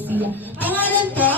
Garcia. Pangalan po?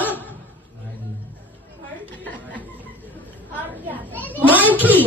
Marky.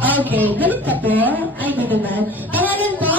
Okay, galit ka po? Ay, hindi naman. Pangalan po?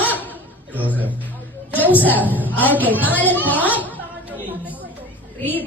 Joseph. Joseph. Okay, pangalan po? Reed.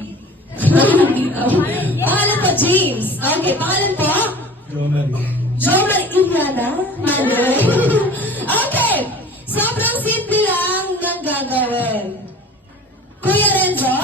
Pangalan po, James. Okay, pangalan po? Jomari. Jomer Iliana. Mali. Okay, sobrang simple lang ng gagawin. Kuya Renzo?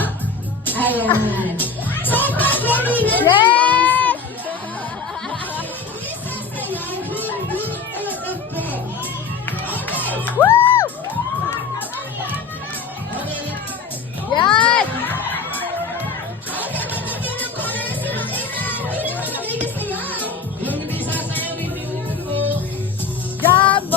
Ayan.